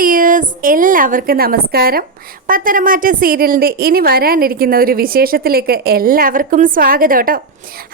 Dears, എല്ലാവർക്കും നമസ്കാരം. പത്തനംമാറ്റ സീരിയലിൻ്റെ ഇനി വരാനിരിക്കുന്ന ഒരു വിശേഷത്തിലേക്ക് എല്ലാവർക്കും സ്വാഗതം കേട്ടോ.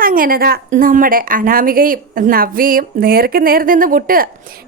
അങ്ങനെതാ നമ്മുടെ അനാമികയും നവ്യയും നേർക്ക് നേർ നിന്ന് മുട്ടുക.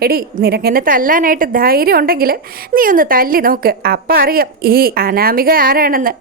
എടി, നിനക്കെന്നെ തല്ലാനായിട്ട് ധൈര്യം ഉണ്ടെങ്കിൽ നീ ഒന്ന് തല്ലി നോക്ക്, അപ്പം അറിയാം ഈ അനാമിക ആരാണെന്ന്.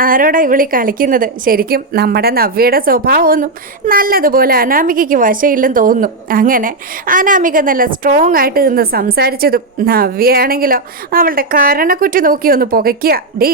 ആരോടാ ഇവിളി കളിക്കുന്നത്? ശരിക്കും നമ്മുടെ നവ്യയുടെ സ്വഭാവമൊന്നും നല്ലതുപോലെ അനാമികയ്ക്ക് വശമില്ലെന്ന് തോന്നുന്നു. അങ്ങനെ അനാമിക നല്ല സ്ട്രോങ് ആയിട്ട് നിന്ന് സംസാരിച്ചതും നവ്യയാണെങ്കിലോ അവളുടെ കരണക്കുറ്റി നോക്കി ഒന്ന് പുകയ്ക്കുക. ഡീ,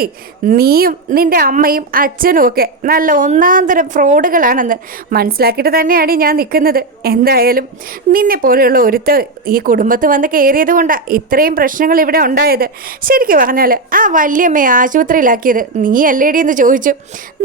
നീയും നിൻ്റെ അമ്മയും അച്ഛനും ഒക്കെ നല്ല ഒന്നാന്തരം ഫ്രോഡുകളാണെന്ന് മനസ്സിലാക്കിയിട്ട് തന്നെയാണ് ഞാൻ നിൽക്കുന്നത്. എന്തായാലും നിന്നെ പോലെയുള്ള ഒരുത്ത് ഈ കുടുംബത്ത് വന്ന് കയറിയത് കൊണ്ടാണ് ഇത്രയും പ്രശ്നങ്ങൾ ഇവിടെ ഉണ്ടായത്. ശരിക്കും പറഞ്ഞാൽ ആ വല്യമ്മയെ ആശുപത്രിയിലാക്കിയത് നീ അല്ലേടി എന്ന് ചോദിച്ചു.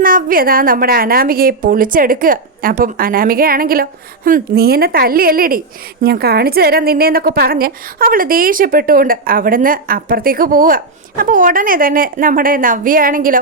നവ്യത നമ്മുടെ അനാമികയെ പൊളിച്ചെടുക്കുക. അപ്പം അനാമികയാണെങ്കിലോ, നീ എന്നെ തല്ലിയല്ലേടി, ഞാൻ കാണിച്ചു തരാം നിന്നെ എന്നൊക്കെ പറഞ്ഞ് അവൾ ദേഷ്യപ്പെട്ടുകൊണ്ട് അവിടുന്ന് അപ്പുറത്തേക്ക് പോവുക. അപ്പോൾ ഉടനെ തന്നെ നമ്മുടെ നവ്യയാണെങ്കിലോ,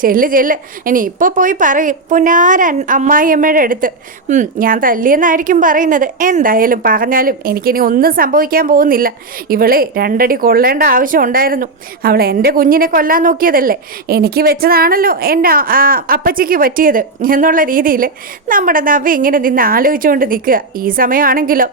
ചെല്ല് ഇനി ഇപ്പോൾ പോയി പറയും പുനാരൻ അമ്മായിയമ്മയുടെ അടുത്ത് ഞാൻ തല്ലിയെന്നായിരിക്കും പറയുന്നത്. എന്തായാലും പറഞ്ഞാലും എനിക്കിനി ഒന്നും സംഭവിക്കാൻ പോകുന്നില്ല. ഇവളെ രണ്ടടി കൊള്ളേണ്ട ആവശ്യം ഉണ്ടായിരുന്നു. അവൾ എൻ്റെ കുഞ്ഞിനെ കൊല്ലാൻ നോക്കിയതല്ലേ, എനിക്ക് വെച്ചതാണല്ലോ എൻ്റെ അപ്പച്ചിക്ക് പറ്റിയത് എന്നുള്ള രീതിയിൽ നമ്മുടെ നവ്യ ഇങ്ങനെ നിന്ന് ആലോചിച്ചുകൊണ്ട് നിൽക്കുക. ഈ സമയമാണെങ്കിലോ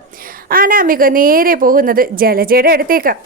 അനാമിക നേരെ പോകുന്നത് ജലജയുടെ അടുത്തേക്കാണ്.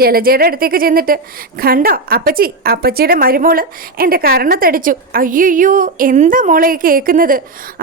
ജലജയുടെ അടുത്തേക്ക് ചെന്നിട്ട്, കണ്ടോ അപ്പച്ചിയുടെ മരുമോള് എൻ്റെ കരണത്തടിച്ചു. അയ്യോ, എന്താ മോളെ കേൾക്കുന്നത്?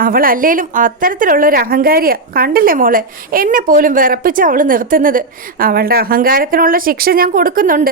അവൾ അല്ലേലും അത്തരത്തിലുള്ളൊരു അഹങ്കാരിയാണ്. കണ്ടില്ലേ മോളെ, എന്നെ പോലും വിറപ്പിച്ച് അവൾ നിർത്തുന്നത്. അവളുടെ അഹങ്കാരത്തിനുള്ള ശിക്ഷ ഞാൻ കൊടുക്കുന്നുണ്ട്.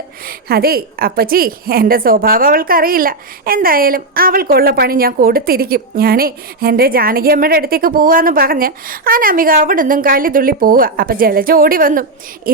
അതേ അപ്പച്ചി, എൻ്റെ സ്വഭാവം അവൾക്കറിയില്ല. എന്തായാലും അവൾക്കുള്ള പണി ഞാൻ കൊടുത്തിരിക്കും. ഞാനേ എൻ്റെ ജാനകിയമ്മയുടെ അടുത്തേക്ക് പോവാന്ന് പറഞ്ഞ് അനാമിക അവിടെ നിന്നും കല്ലിതുള്ളി പോവുക. അപ്പം ജലജ ഓടി വന്നു.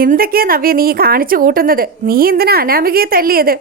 എന്തൊക്കെയാ നവ്യ നീ കാണിച്ചു കൂട്ടുന്നത്? നീ എന്തിനാ അനാമികയെ തല്ലിയത്?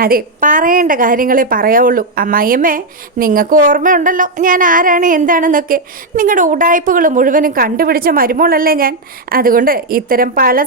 അതെ, പറയേണ്ട കാര്യങ്ങളെ പറയാവുള്ളൂ. അമ്മായിയമ്മേ, നിങ്ങൾക്ക് ഓർമ്മയുണ്ടല്ലോ ഞാൻ ആരാണ് എന്താണെന്നൊക്കെ. നിങ്ങളുടെ ഉടായ്പകൾ മുഴുവനും കണ്ടുപിടിച്ച മരുമോളല്ലേ ഞാൻ. അതുകൊണ്ട് ഇത്തരം പല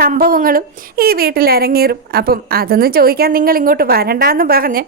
സംഭവങ്ങളും ഈ വീട്ടിൽ അരങ്ങേറും. അപ്പം അതൊന്നും ചോദിക്കാൻ നിങ്ങൾ ഇങ്ങോട്ട് വരണ്ടെന്ന് പറഞ്ഞ്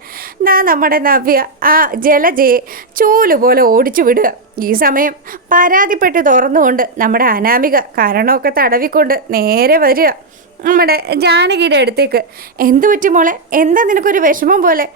നമ്മുടെ നവ്യ ആ ജലജയെ ചൂലുപോലെ ഓടിച്ചു വിടുക. ഈ സമയം പരാതിപ്പെട്ട് തുറന്നുകൊണ്ട് നമ്മുടെ അനാമിക കരണമൊക്കെ തടവിക്കൊണ്ട് നേരെ വരിക നമ്മുടെ ജാനകിയുടെ അടുത്തേക്ക്. എന്തു പറ്റി മോളെ, എന്താ നിനക്കൊരു വിഷമം പോലെ?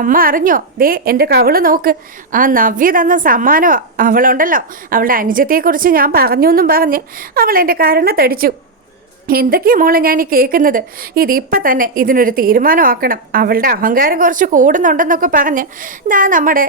അമ്മ അറിഞ്ഞോ? ദേ എൻ്റെ കവിള് നോക്ക്, ആ നവ്യ തന്ന സമ്മാനമാണ്. അവളുണ്ടല്ലോ, അവളുടെ അനുജത്തെക്കുറിച്ച് ഞാൻ പറഞ്ഞു എന്നും പറഞ്ഞ് അവൾ എൻ്റെ കരണത്തടിച്ചു. എന്തൊക്കെയാണ് മോളെ ഞാൻ ഈ കേൾക്കുന്നത്? ഇതിപ്പം തന്നെ ഇതിനൊരു തീരുമാനമാക്കണം. അവളുടെ അഹങ്കാരം കുറച്ച് കൂടുന്നുണ്ടെന്നൊക്കെ പറഞ്ഞ് നമ്മുടെ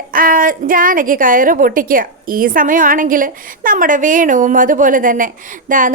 ജാനകി കയറ് പൊട്ടിക്കുക. ഈ സമയമാണെങ്കിൽ നമ്മുടെ വേണുവും അതുപോലെ തന്നെ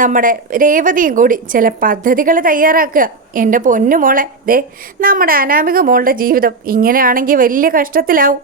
നമ്മുടെ രേവതിയും കൂടി ചില പദ്ധതികൾ തയ്യാറാക്കുക. എൻ്റെ പൊന്നു മോളെ, ദേ നമ്മുടെ അനാമിക മോളുടെ ജീവിതം ഇങ്ങനെയാണെങ്കിൽ വലിയ കഷ്ടത്തിലാവും.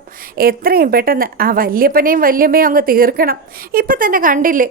എത്രയും പെട്ടെന്ന് ആ വല്യപ്പനെയും വല്യമ്മയും അങ്ങ് തീർക്കണം. ഇപ്പം തന്നെ കണ്ടില്ലേ,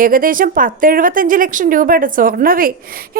ഏകദേശം 10-75 ലക്ഷം രൂപയുടെ സ്വർണ്ണവേ.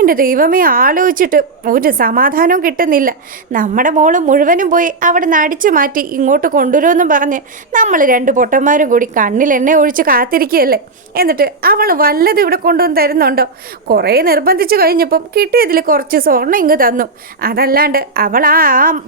എൻ്റെ ദൈവമേ, ആലോചിച്ചിട്ട് ഒരു സമാധാനവും കിട്ടുന്നില്ല. നമ്മുടെ മോള് മുഴുവനും പോയി അവിടെ നിന്ന് അടിച്ചു മാറ്റി ഇങ്ങോട്ട് കൊണ്ടുവരുമെന്നും പറഞ്ഞ് നമ്മൾ 2 പൊട്ടന്മാരും കൂടി കണ്ണിൽ എണ്ണ ഒഴിച്ച് കാത്തിരിക്കുകയല്ലേ. എന്നിട്ട് അവൾ വല്ലതും ഇവിടെ കൊണ്ടുവന്ന് തരുന്നുണ്ടോ? കുറേ നിർബന്ധിച്ച് കഴിഞ്ഞപ്പം കിട്ടിയതിൽ കുറച്ച് സ്വർണ്ണം ഇങ്ങ് തന്നു. അതല്ലാണ്ട് അവൾ ആ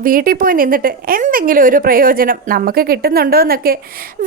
വീട്ടിൽ പോയി നിന്നിട്ട് എന്തെങ്കിലും ഒരു പ്രയോജനം നമുക്ക് കിട്ടുന്നുണ്ടോ എന്നൊക്കെ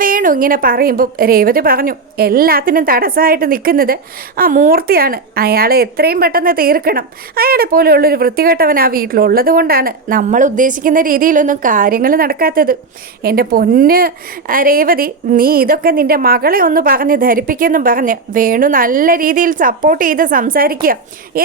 വേണു ഇങ്ങനെ പറയുമ്പം രേവതി പറഞ്ഞു, എല്ലാത്തിനും തടസ്സമായിട്ട് നിൽക്കുന്നത് ആ മൂർത്തിയാണ്. അയാളെ എത്രയും പെട്ടെന്ന് തീർക്കണം. അയാളെ പോലെയുള്ളൊരു വൃത്തികെട്ടവൻ ആ വീട്ടിലുള്ളത് കൊണ്ടാണ് നമ്മൾ ഉദ്ദേശിക്കുന്ന രീതിയിലൊന്നും കാര്യങ്ങൾ നടക്കാത്തത്. എൻ്റെ പൊന്ന് രേവതി, നീ ഇതൊക്കെ നിൻ്റെ മകളെ ഒന്ന് പറഞ്ഞ് ധരിപ്പിക്കുമെന്നും പറഞ്ഞ് വേണു നല്ല രീതിയിൽ സപ്പോർട്ട് ചെയ്ത് സംസാരിക്കുക.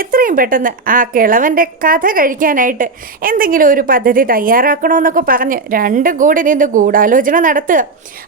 എത്രയും പെട്ടെന്ന് ആ കിളവൻ്റെ കഥ കഴിക്കാനായിട്ട് എന്തെങ്കിലും ഒരു പദ്ധതി തയ്യാറാക്കണമെന്നൊക്കെ പറഞ്ഞ് 2 കൂടി നിന്ന് ഗൂഢാലോചന നടത്തുക.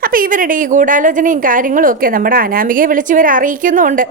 അപ്പോൾ ഇവരുടെ ഈ ഗൂഢാലോചനയും കാര്യങ്ങളും ഒക്കെ നമ്മുടെ അനാമികയെ വിളിച്ചിവരെ അറിയിക്കുന്നുമുണ്ട്.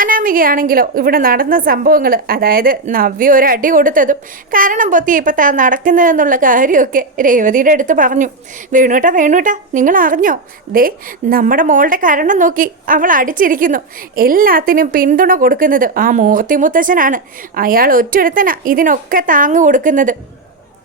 അനാമികയാണെങ്കിലോ ഇവിടെ നടന്ന സംഭവങ്ങൾ, അതായത് നവ്യ ഒരു അടി കൊടുത്തതും കാരണം പൊത്തി ഇപ്പം നടക്കുന്നതെന്നുള്ള കാര്യമൊക്കെ രേവതിയുടെ അടുത്ത് പറഞ്ഞു. വേണുട്ടാ നിങ്ങൾ അറിഞ്ഞോ? ദേ നമ്മുടെ മോളുടെ കാരണം നോക്കി അവൾ അടിച്ചിരിക്കുന്നു. എല്ലാത്തിനും പിന്തുണ കൊടുക്കുന്നത് ആ മൂർത്തി മുത്തശ്ശനാണ്. അയാൾ ഒറ്റൊരുത്തനാ ഇതിനൊക്കെ താങ്ങ് കൊടുക്കുന്നത്.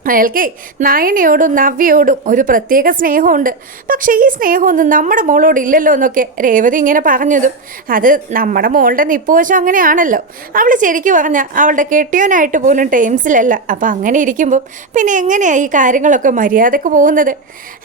അയാൾക്ക് നയനയോടും നവ്യയോടും ഒരു പ്രത്യേക സ്നേഹമുണ്ട്. പക്ഷേ ഈ സ്നേഹമൊന്നും നമ്മുടെ മോളോട് ഇല്ലല്ലോ എന്നൊക്കെ രേവതി ഇങ്ങനെ പറഞ്ഞതും, അത് നമ്മുടെ മോളുടെ നിപ്പുവശം അങ്ങനെയാണല്ലോ. അവൾ ശരിക്കും പറഞ്ഞാൽ അവളുടെ കെട്ടിയോനായിട്ട് പോലും ടേംസിലല്ല. അപ്പം അങ്ങനെ ഇരിക്കുമ്പോൾ പിന്നെ എങ്ങനെയാണ് ഈ കാര്യങ്ങളൊക്കെ മര്യാദക്ക് പോകുന്നത്?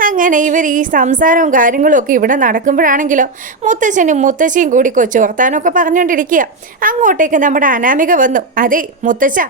അങ്ങനെ ഇവർ ഈ സംസാരവും കാര്യങ്ങളും ഒക്കെ ഇവിടെ നടക്കുമ്പോഴാണെങ്കിലോ മുത്തശ്ശനും മുത്തശ്ശിയും കൂടി കൊച്ചു വർത്താനമൊക്കെ പറഞ്ഞുകൊണ്ടിരിക്കുക. അങ്ങോട്ടേക്ക് നമ്മുടെ അനാമിക വന്നു. അതെ മുത്തശ്ശ,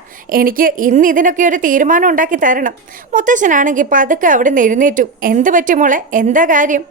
എനിക്ക് ഇന്ന് ഇതിനൊക്കെ ഒരു തീരുമാനം ഉണ്ടാക്കി തരണം. മുത്തശ്ശനാണെങ്കിൽ പതുക്കെ അവിടെ നിന്ന് എഴുന്നേറ്റു. എന്ത് പറ്റി മോളെ, എന്താ കാര്യം?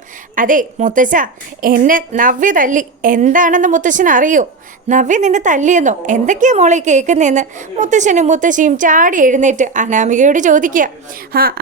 അതെ മുത്തശ്ശ, എന്നെ നവ്യ തല്ലി. എന്താണെന്ന് മുത്തശ്ശൻ അറിയോ? നവ്യ നിന്നെ തല്ലിയെന്നോ? എന്തൊക്കെയാ മോളെ കേൾക്കുന്നതെന്ന് മുത്തശ്ശനും മുത്തശ്ശിയും ചാടി എഴുന്നേറ്റ് അനാമികയോട് ചോദിക്കുക.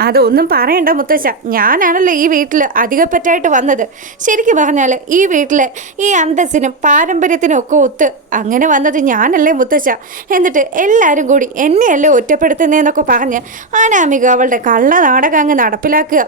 അതൊന്നും പറയണ്ട മുത്തശ്ശ, ഞാനാണല്ലോ ഈ വീട്ടിൽ അധികപ്പറ്റായിട്ട് വന്നത്. ശരിക്കും പറഞ്ഞാൽ ഈ വീട്ടിലെ ഈ അന്തസ്സിനും പാരമ്പര്യത്തിനും ഒക്കെ ഒത്ത് അങ്ങനെ വന്നത് ഞാനല്ലേ മുത്തശ്ശ. എന്നിട്ട് എല്ലാവരും കൂടി എന്നെയല്ലേ ഒറ്റപ്പെടുത്തുന്നതെന്നൊക്കെ പറഞ്ഞ് അനാമിക അവളുടെ കള്ള നാടകം അങ്ങ് നടപ്പിലാക്കുക.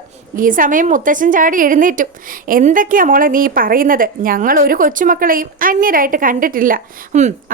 ഈ സമയം മുത്തശ്ശൻ ചാടി എഴുന്നേറ്റും. എന്തൊക്കെയാ മോളെ നീ പറയുന്നത്? ഞങ്ങൾ ഒരു കൊച്ചുമക്കളെയും അന്യരായിട്ട് കണ്ടിട്ടില്ല.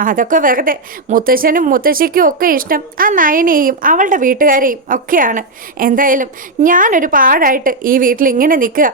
അതൊക്കെ വെറുതെ. മുത്തശ്ശനും മുത്തശ്ശിക്കും ഒക്കെ ഇഷ്ടം ആ നയനെയും അവളുടെ വീട്ടുകാരെയും ഒക്കെയാണ്. എന്തായാലും ഞാനൊരു പാടായിട്ട് ഈ വീട്ടിൽ ഇങ്ങനെ നിൽക്കുക.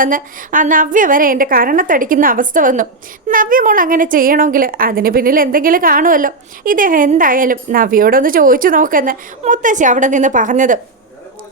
വന്ന് ആ നവ്യ വരെ എൻ്റെ കരണത്തടിക്കുന്ന അവസ്ഥ വന്നു. നവ്യ മോൾ അങ്ങനെ ചെയ്യണമെങ്കിൽ അതിന് പിന്നിൽ എന്തെങ്കിലും കാണുമല്ലോ. ഇദ്ദേഹം എന്തായാലും നവ്യയോടൊന്ന് ചോദിച്ചു നോക്കെന്ന് മുത്തശ്ശി അവിടെ നിന്ന് പറഞ്ഞത്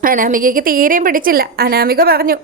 അനാമികയ്ക്ക് തീരെയും പിടിച്ചില്ല. അനാമിക പറഞ്ഞു,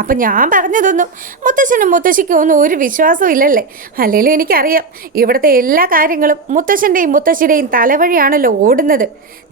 അപ്പം ഞാൻ പറഞ്ഞതൊന്നും മുത്തശ്ശനും മുത്തശ്ശിക്കും ഒന്നും ഒരു വിശ്വാസവും ഇല്ലല്ലേ? അല്ലെങ്കിലും എനിക്കറിയാം ഇവിടുത്തെ എല്ലാ കാര്യങ്ങളും മുത്തശ്ശൻ്റെയും മുത്തശ്ശിയുടെയും തലവഴിയാണല്ലോ ഓടുന്നത്.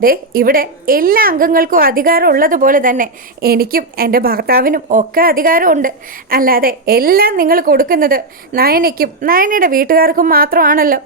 ദേ ഇവിടെ എല്ലാ അംഗങ്ങൾക്കും അധികാരം ഉള്ളതുപോലെ തന്നെ എനിക്കും എൻ്റെ ഭർത്താവിനും ഒക്കെ അധികാരമുണ്ട്. അല്ലാതെ എല്ലാം നിങ്ങൾ കൊടുക്കുന്നത് നയനയ്ക്കും നയനയുടെ വീട്ടുകാർക്കും മാത്രമാണല്ലോ.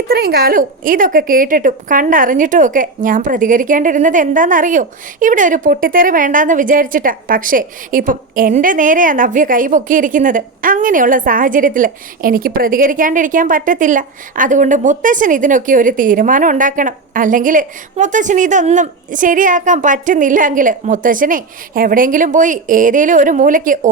ഇത്രയും കാലവും ഇതൊക്കെ കേട്ടിട്ടും കണ്ടറിഞ്ഞിട്ടും ഒക്കെ ഞാൻ പ്രതികരിക്കേണ്ടിരുന്നത് എന്താണെന്നറിയോ? ഇവിടെ ഒരു പൊട്ടിത്തെറി വേണ്ടാന്ന് വിചാരിച്ചിട്ടാ. പക്ഷേ ഇപ്പം എൻ്റെ നേരെയാണ് നവ്യ കൈ പൊക്കിയിരിക്കുന്നത്. അങ്ങനെയുള്ള സാഹചര്യത്തിൽ എനിക്ക് പ്രതികരിക്കാണ്ടിരിക്കാൻ പറ്റത്തില്ല. അതുകൊണ്ട് മുത്തശ്ശൻ ഇതിനൊക്കെ ഒരു തീരുമാനം ഉണ്ടാക്കണം. അല്ലെങ്കിൽ മുത്തശ്ശൻ ഇതൊന്നും ശരിയാക്കാൻ പറ്റുന്നില്ലെങ്കിൽ മുത്തശ്ശനെ എവിടെയെങ്കിലും പോയി ഏതെങ്കിലും ഒരു മൂലയ്ക്ക്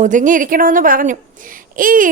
ഒതുങ്ങിയിരിക്കണമെന്ന് പറഞ്ഞു.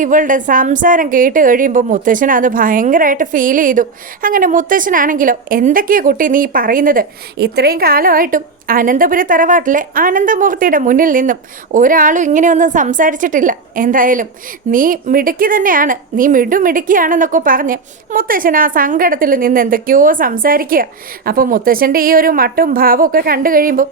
ഇവളുടെ സംസാരം കേട്ട് കഴിയുമ്പോൾ മുത്തശ്ശൻ അത് ഭയങ്കരമായിട്ട് ഫീൽ ചെയ്തു. അങ്ങനെ മുത്തശ്ശനാണെങ്കിലോ, എന്തൊക്കെയാ കുട്ടി നീ പറയുന്നത്? ഇത്രയും കാലമായിട്ടും അനന്തപുര തറവാട്ടിലെ ആനന്ദമൂർത്തിയുടെ മുന്നിൽ നിന്നും ഒരാളും ഇങ്ങനെയൊന്നും സംസാരിച്ചിട്ടില്ല. എന്തായാലും നീ മിടുക്കി തന്നെയാണ്, നീ മിടുക്കിയാണെന്നൊക്കെ പറഞ്ഞ് മുത്തശ്ശൻ ആ സങ്കടത്തിൽ നിന്ന് എന്തൊക്കെയോ സംസാരിക്കുക. അപ്പോൾ മുത്തശ്ശൻ്റെ ഈ ഒരു മട്ടും ഭാവമൊക്കെ കണ്ടു കഴിയുമ്പം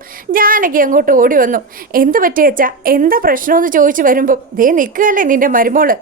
ജാനകി അങ്ങോട്ട് ഓടി വന്നു. എന്ത് പറ്റിയച്ചാ, എന്താ പ്രശ്നമെന്ന് ചോദിച്ചു വരുമ്പം, ദേ നിൽക്കുകയല്ലേ നിൻ്റെ മരുമോള്,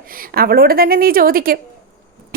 അവളോട് തന്നെ നീ ചോദിക്കും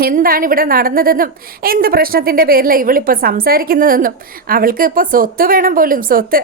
എന്താണ് ഇവിടെ നടന്നതെന്നും എന്ത് പ്രശ്നത്തിൻ്റെ പേരിലാണ് ഇവളിപ്പോൾ സംസാരിക്കുന്നതെന്നും. അവൾക്ക് ഇപ്പോൾ സ്വത്ത് വേണം പോലും, സ്വത്ത്.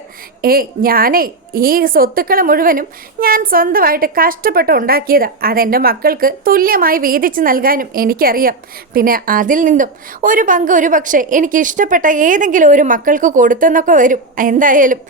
ഞാനേ ഈ സ്വത്തുക്കൾ മുഴുവനും ഞാൻ സ്വന്തമായിട്ട് കഷ്ടപ്പെട്ട് ഉണ്ടാക്കിയതാണ്. അതെൻ്റെ മക്കൾക്ക് തുല്യമായി വീതിച്ച് നൽകാനും എനിക്കറിയാം. പിന്നെ അതിൽ നിന്നും ഒരു പങ്ക് ഒരു പക്ഷേ എനിക്ക് ഇഷ്ടപ്പെട്ട ഏതെങ്കിലും ഒരു മക്കൾക്ക് കൊടുത്തെന്നൊക്കെ വരും. എന്തായാലും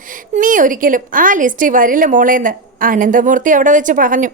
നീ ഒരിക്കലും ആ ലിസ്റ്റിൽ വരില്ല മോളേന്ന് ആനന്ദമൂർത്തി അവിടെ വെച്ച് പറഞ്ഞു.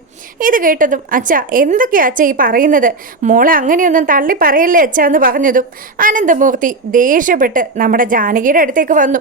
ഇത് കേട്ടതും, അച്ഛ എന്തൊക്കെയാ അച്ഛ ഈ പറയുന്നത്? മോളെ അങ്ങനെയൊന്നും തള്ളി പറയല്ലേ അച്ഛ എന്ന് പറഞ്ഞതും ആനന്ദമൂർത്തി ദേഷ്യപ്പെട്ട് നമ്മുടെ ജാനകിയുടെ അടുത്തേക്ക് വന്നു.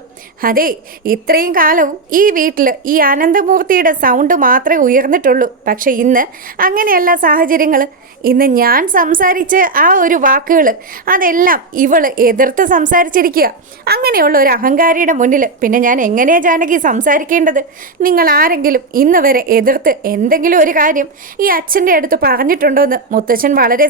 അതെ, ഇത്രയും കാലവും ഈ വീട്ടിൽ ഈ ആനന്ദമൂർത്തിയുടെ സൗണ്ട് മാത്രമേ ഉയർന്നിട്ടുള്ളൂ. പക്ഷെ ഇന്ന് അങ്ങനെയല്ല സാഹചര്യങ്ങൾ. ഇന്ന് ഞാൻ സംസാരിച്ച ആ ഒരു വാക്കുകൾ അതെല്ലാം ഇവള് എതിർത്ത് സംസാരിച്ചിരിക്കുക. അങ്ങനെയുള്ള ഒരു അഹങ്കാരിയുടെ മുന്നിൽ പിന്നെ ഞാൻ എങ്ങനെയാ ജാനകി സംസാരിക്കേണ്ടത്? നിങ്ങൾ ആരെങ്കിലും ഇന്ന് വരെ എതിർത്ത് എന്തെങ്കിലും ഒരു കാര്യം ഈ അച്ഛൻ്റെ അടുത്ത് പറഞ്ഞിട്ടുണ്ടോ എന്ന് മുത്തശ്ശൻ വളരെ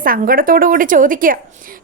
സങ്കടത്തോടു കൂടി ചോദിക്കുക.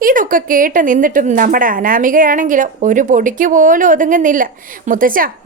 ഇതൊക്കെ കേട്ട് നിന്നിട്ടും നമ്മുടെ അനാമികയാണെങ്കിലോ ഒരു പൊടിക്ക് പോലും ഒതുങ്ങുന്നില്ല.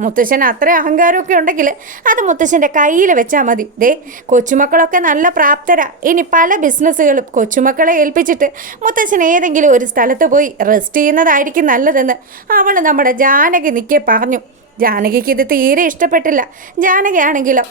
മുത്തശ്ശൻ അത്ര അഹങ്കാരമൊക്കെ ഉണ്ടെങ്കിൽ അത് മുത്തശ്ശൻ്റെ കയ്യിൽ വെച്ചാൽ മതി. ദേ കൊച്ചുമക്കളൊക്കെ നല്ല പ്രാപ്തരാ. ഇനി പല ബിസിനസ്സുകളും കൊച്ചുമക്കളെ ഏൽപ്പിച്ചിട്ട് മുത്തശ്ശൻ ഏതെങ്കിലും ഒരു സ്ഥലത്ത് പോയി റെസ്റ്റ് ചെയ്യുന്നതായിരിക്കും നല്ലതെന്ന് അവൾ നമ്മുടെ ജാനകി നിൽക്കെ പറഞ്ഞു. ജാനകിക്ക് ഇത് തീരെ ഇഷ്ടപ്പെട്ടില്ല. ജാനകിയാണെങ്കിലോ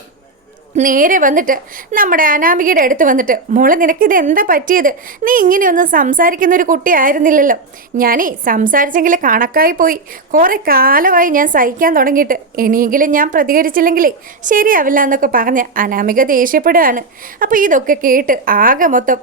നേരെ വന്നിട്ട് നമ്മുടെ അനാമികയുടെ അടുത്ത് വന്നിട്ട്, മോളെ നിനക്കിത് എന്താ പറ്റിയത്? നീ ഇങ്ങനെയൊന്നും സംസാരിക്കുന്ന ഒരു കുട്ടിയായിരുന്നില്ലല്ലോ. ഞാനീ സംസാരിച്ചെങ്കിൽ കണക്കായി പോയി. കുറേ കാലമായി ഞാൻ സഹിക്കാൻ തുടങ്ങിയിട്ട്. ഇനിയെങ്കിലും ഞാൻ പ്രതികരിച്ചില്ലെങ്കിലേ ശരിയാവില്ല എന്നൊക്കെ പറഞ്ഞ് അനാമിക ദേഷ്യപ്പെടുകയാണ്. അപ്പോൾ ഇതൊക്കെ കേട്ട് ആകെ മൊത്തം